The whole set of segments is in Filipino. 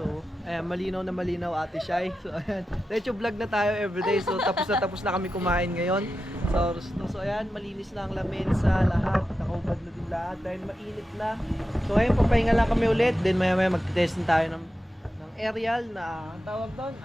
So, ayan, malinaw na malinaw Ate Shai. So, ayan, diretso vlog na tayo everyday. So, tapos na kami kumain ngayon. So ayan, malinis na ang lamin sa lahat. Nakaubad na din lahat dahil mainit na. So, ayun, papahinga lang kami ulit. Then, maya-maya magte-testing tayo ng aerial na, ang tawag doon,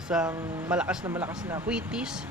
isang malakas na quitis.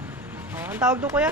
Ang tawag doon, kuya?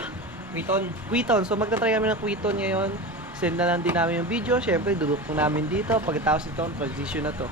Quiton. So, magta-try kami ng quiton ngayon. Send na lang din namin yung video. Siyempre, dudukong namin dito. Pagkatapos ito, transition na to.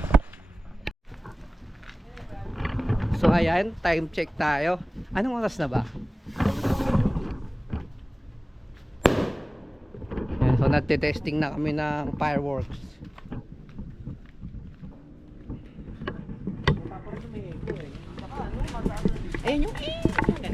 So, ayan. Time check tayo. Anong oras na ba? Ayan, so, nagte-testing na kami ng fireworks.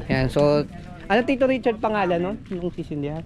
Ayan, so, ano Tito Richard pangalan nun? Nung sisindihan?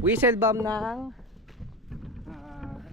Whistle bomb ng ano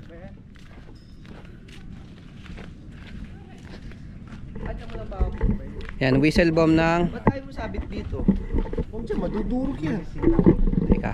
ba yan? Yan, whistle bomb ng... Ba't tayo mo sabit dito? Huwag dyan, madudurog yan. Teka.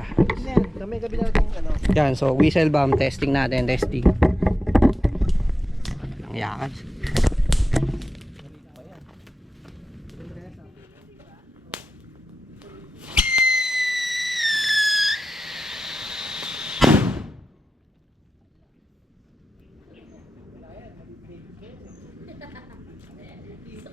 Kami gabi na natin ano. Yan, so whistle bomb, testing natin, testing. Ang yakas.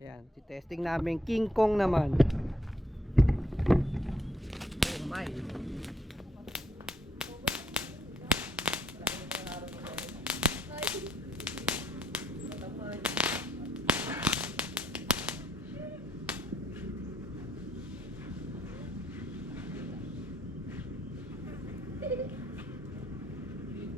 Ayan, testing namin King Kong naman. Oh my.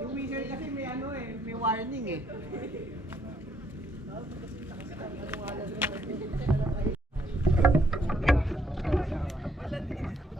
Yung whistle kasi may ano eh, may warning eh.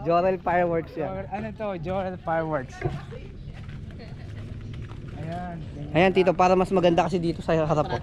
Jorel Fireworks yan. Ano to? Jorel Fireworks. Ayan. Ayan Tito, para mas maganda kasi dito sa harap ko.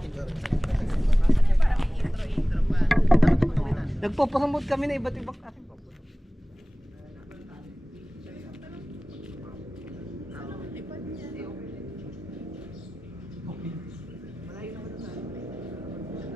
Nagpo-promote kami na iba't ibang klase.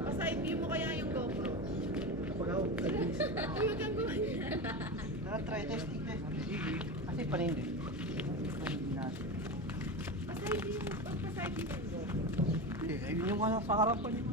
Pa-side view mo kaya yung GoPro? Huwag kang gumanyan. Try testing. Kasi panindi. Pa-side view yung GoPro. Ayun yung ano sa harapan niyo.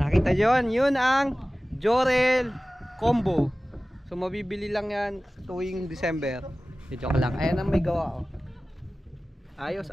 Nakita yun ang Jorel Combo. So mabibili lang yan tuwing December. Joke lang. Ayan ang may gawa oh. Ayos.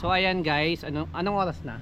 So ayan guys, anong oras na?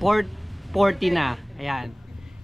4:40 na. Ayan.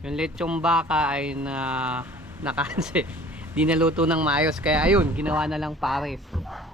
Yung lechong baka ay na-cancel. Di naluto ng maayos kaya ayun, ginawa na lang pares.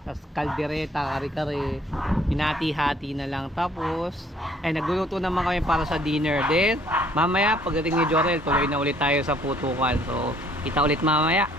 Tapos kaldereta, kare-kare, hinati-hati na lang. Tapos ay nagluluto naman kami para sa dinner. Then mamaya pagdating ni Jorel, tuloy na ulit tayo sa putukan. So kita ulit mamaya.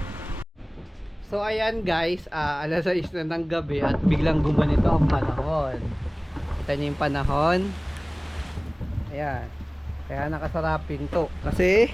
So ayan guys, alas 6 na ng gabi at biglang gumanito ang panahon. Kita niyo yung panahon. Ayan. Kaya nakasara pinto kasi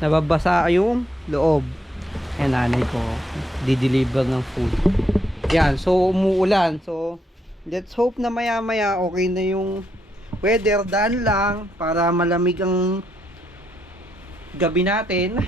nababasa yung loob. Ayan, nanay ko di-deliver ng food. Yan, so umuulan. So let's hope na maya-maya okay na yung weather, daan lang para malamig ang gabi natin.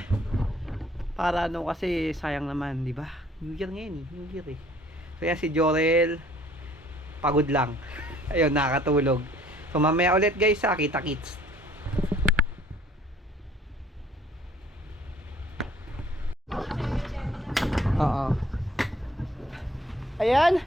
Para ano kasi sayang naman, di ba? New Year ngayon, New Year eh. Kaya si Jorel pagod lang. Ayun, nakakatulog. So mamaya ulit guys, sa kita-kits. Oo. Ayan.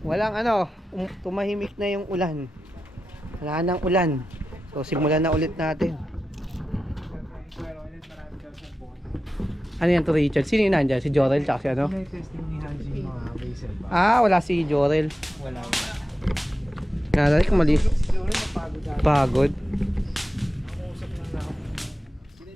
Walang ano, tumahimik na yung ulan. Wala nang ulan. So simulan na ulit natin. Ano yan to, Richard? Sino yung nandyan? Si Jorel tsaka si ano? May testing ni Hanji mga basil ba? Ah, wala si Jorel. Wala. Nalala ko mali. Siguro napagod ako. Pagod. Usap lang ako.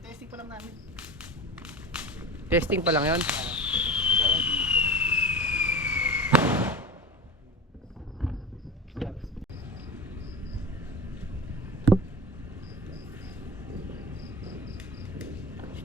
Testing pa lang namin. Testing pa lang yon.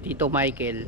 Tito Michael.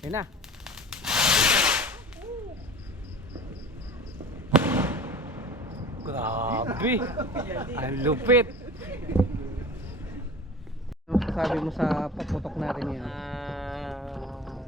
Yan na. Grabe. Ang lupit. Ano masasabi mo sa paputok natin yan?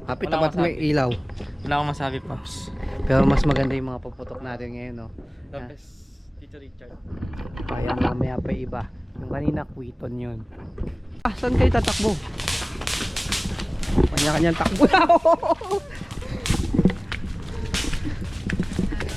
Kapit wala tapat akong may ilaw. Wala akong masabi, Pops. Pero mas maganda yung mga paputok natin ngayon, no? Lopez, Tito Richard. Kaya mamaya pa iba. Yung kanina, Quiton yun. Ah, saan kayo tatakbo? Kanya-kanyang takbo na.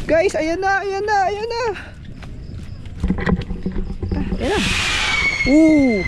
Guys, ayan na, ayan na, ayan na. Ah, ayan na. Ooh.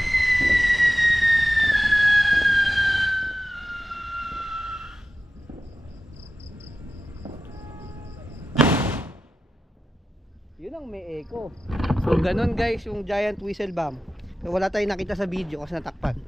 Yun ang may echo. So ganun guys yung giant whistle bomb. So, wala tayong nakita sa video kasi natakpan.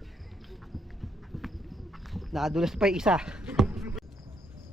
Nakadulas pa yung isa.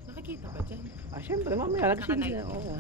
Nakikita ka dyan? Ah, syempre mamaya nagsin na. Oo.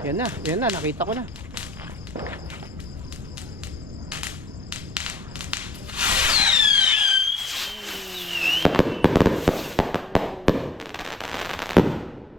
Yan na, nakita ko na.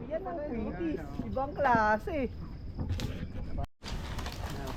Yan ang quitis. Ibang klase.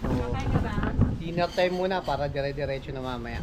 Kakain ka ba? Dinner time muna para dire-diretso na mamaya.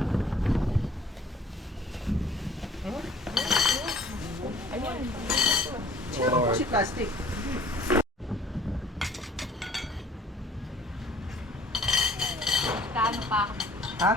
Ayan. Si plastic. Kaano pa ako? Ha?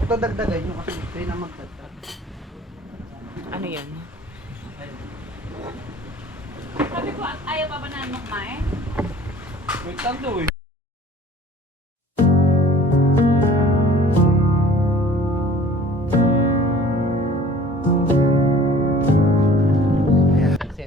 Ito dagdagan nyo kasi gusto na magdagdag. Ano yan? Sabi ko, ayaw pa ba na kumain? Wait lang daw eh.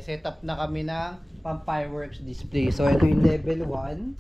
Set up na kami ng pang fireworks display. So ito yung level 1.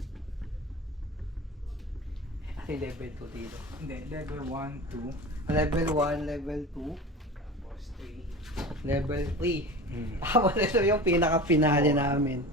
Kasi level 2 dito. Hindi, level 1, 2. Level 1, level 2, Tapos 3. level 3. Tapos ito yung pinaka-finale namin.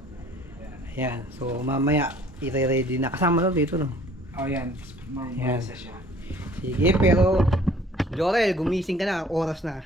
Ayan. So mamaya i-ready na. Kasama na dito no. Oh, yan. Yan. Mamasa siya. Sige, pero Jorel, gumising ka na. Oras na.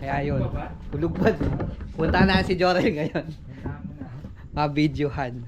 Kaya yun. Tulog pa ba? Tulog pa. Punta na si Jorel ngayon. Kailangan mo na. Ma-videohan.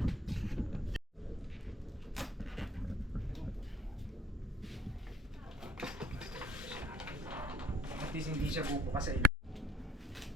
At least hindi siya bubukas sa ilalim.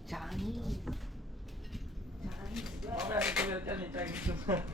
Chinese. Okay, ito yan yung Chinese naman.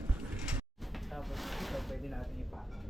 Tapos ito pwede natin ipatong.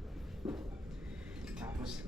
Tapos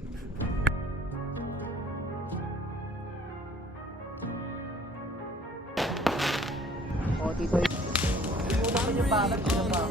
O, tito. Hindi mo naman yung bakit. Ano ba?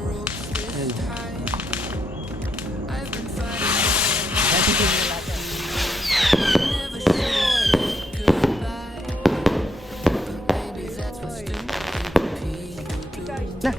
Ayan. Kasi din yung lahat yan. Na.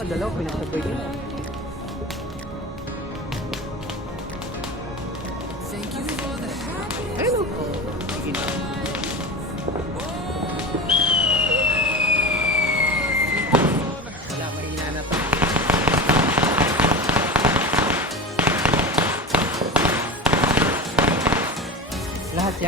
Ah, dalawa, pinagsabay din. Ayun o. Sige na.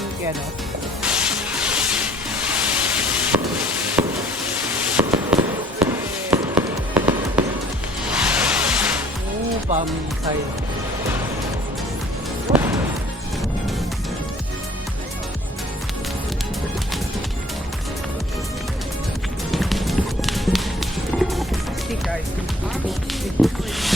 yan, kaya ano. Pamisay. Stick guys.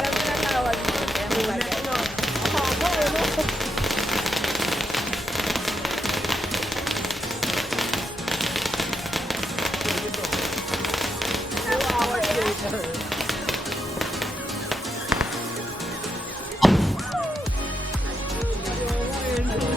Alam mo na tawag mo. Kaya mabagal.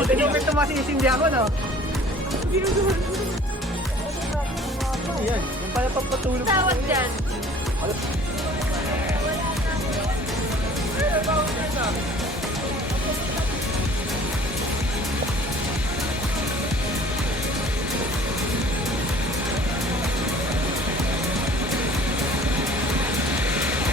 Pag ganyan ito masisindi ako, no? Ayan, yung pala pagpatulog. Tawag dyan.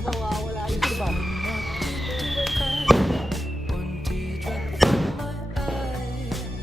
Mawawala yung iba.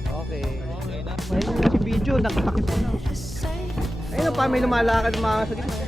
Okay. Ayun yung si video, nakatakip ko na. Ayun pa, may lumalakad ng mga sa gitna.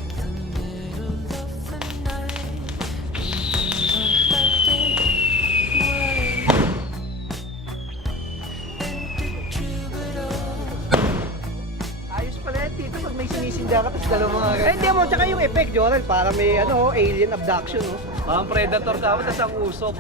Ayos pala yan, Tito, pag may sinisindi ka, tapos dalawang mga Eh, hindi mo, tsaka yung effect, Joel, para may ano, alien abduction, no? Parang predator ka ako, tapos ang usok.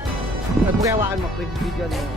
At magkawaan mo, pwede video na yun.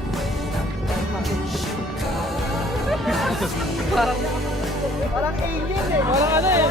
Parang alien eh. Parang ano eh,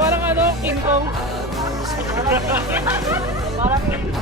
parang ano, King Kong. Parang alien.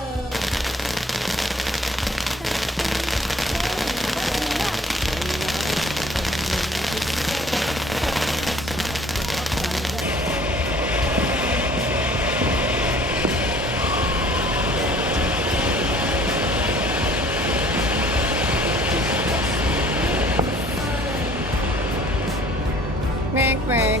Kwek, kwek.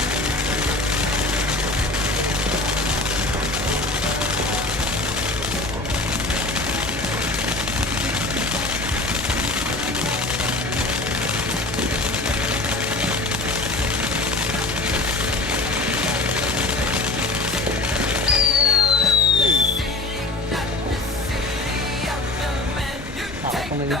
Ako na yun.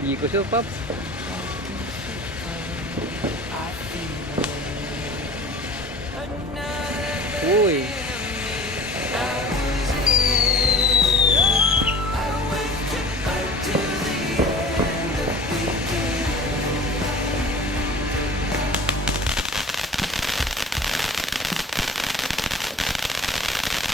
Hindi ko siya, Paps. Uy.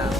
lang.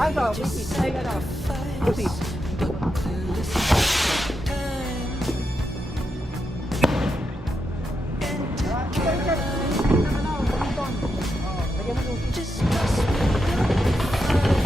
Hands off, take it off. Pussy.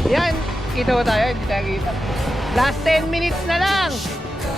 Yan, kita ba tayo? Hindi tayo kita. Last 10 minutes na lang.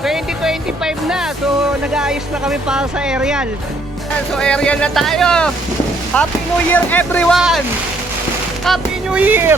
2025 na. So, nag-aayos na kami para sa aerial. So, aerial na tayo. Happy New Year, everyone! Happy New Year!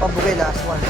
Pabugay, last one.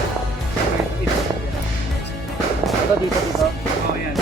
Ito, dito. Oh, yan.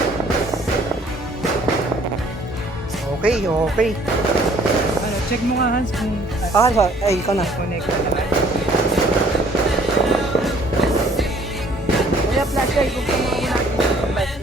Okay, okay. Ano, check mo nga Hans kung Ay, ikaw na. connect na naman. Kaya flashlight, kung pumunta natin.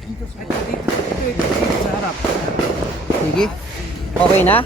Dito sa harap. Sige. Okay na?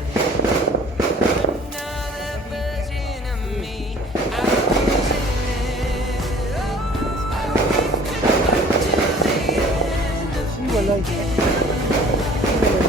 Wala.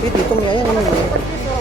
Dito nga yan.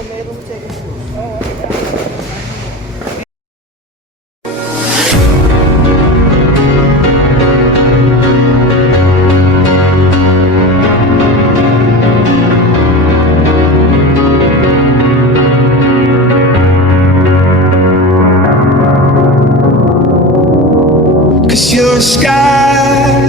Meron second floor.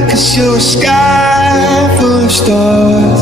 Cause you're a sky full of stars.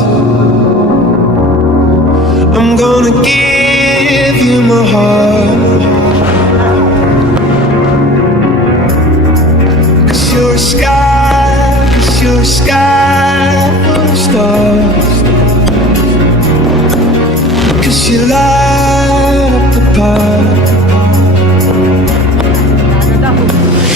I'm gonna give you my heart. Cause you're a sky full of stars. Cause you light up the park.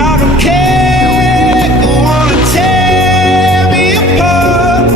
I don't care who wanna tear me apart.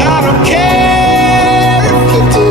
I don't care if you do.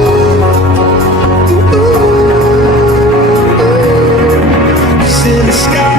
Cause in the sky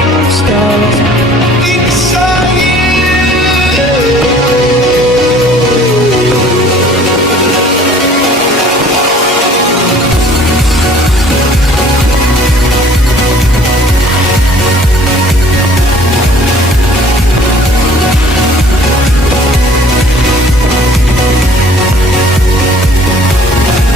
full of stars, I think I saw you.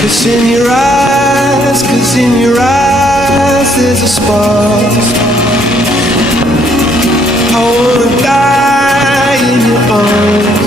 Cause in your eyes there's a spark. I wanna die in your arms.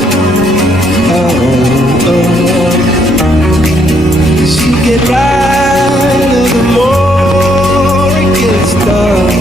Cause you get brighter the more it gets dark.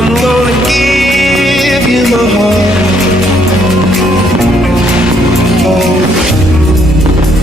I'm gonna give you my heart.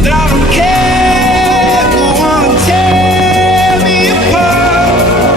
I don't care who wanna tear me apart.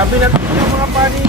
Grabe na yung mga panin.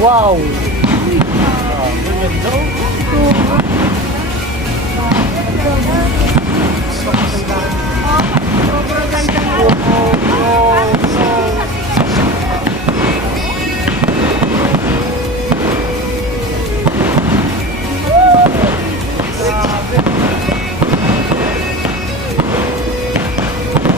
Wow!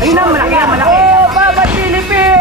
Ayun na, malaki na, malaki. Oh, Baba Philippines!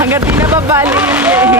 Hanggat di nababali yung leg.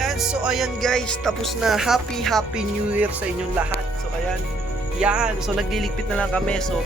And so ayan guys, tapos na. Happy New Year sa inyong lahat. So ayan, yan. So nagliligpit na lang kami. So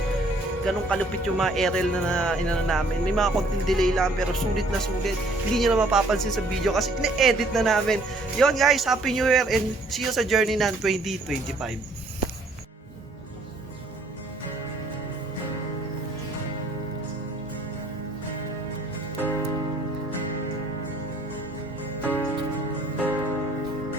ganun kalupit yung mga aerial na inano namin. May mga konting delay lang pero sulit na sulit. Hindi nyo na mapapansin sa video kasi ina-edit na namin. Yon guys, Happy New Year and see you sa journey ng 2025.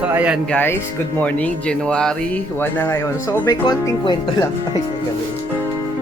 So ayan guys, good morning, January 1 na ngayon. So may konting kwento lang tayo kagabi.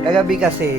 Kagabi kasi,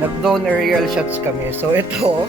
nag-drone aerial shots kami. So ito,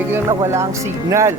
biglang nawala ang signal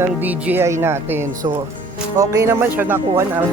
ng DJI natin. So okay naman siya, nakuha na.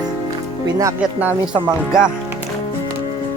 Pinakyat namin sa Mangga.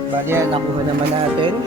Bali yan, nakuha naman natin.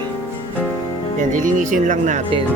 Yan, lilinisin lang natin.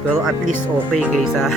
Pero at least okay kaysa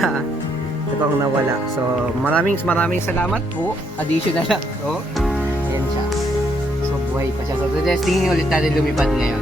ito ang nawala. So, maraming salamat po. Additional lang. So, ayan siya. So, buhay pa siya. So, testingin ulit natin lumipad ngayon.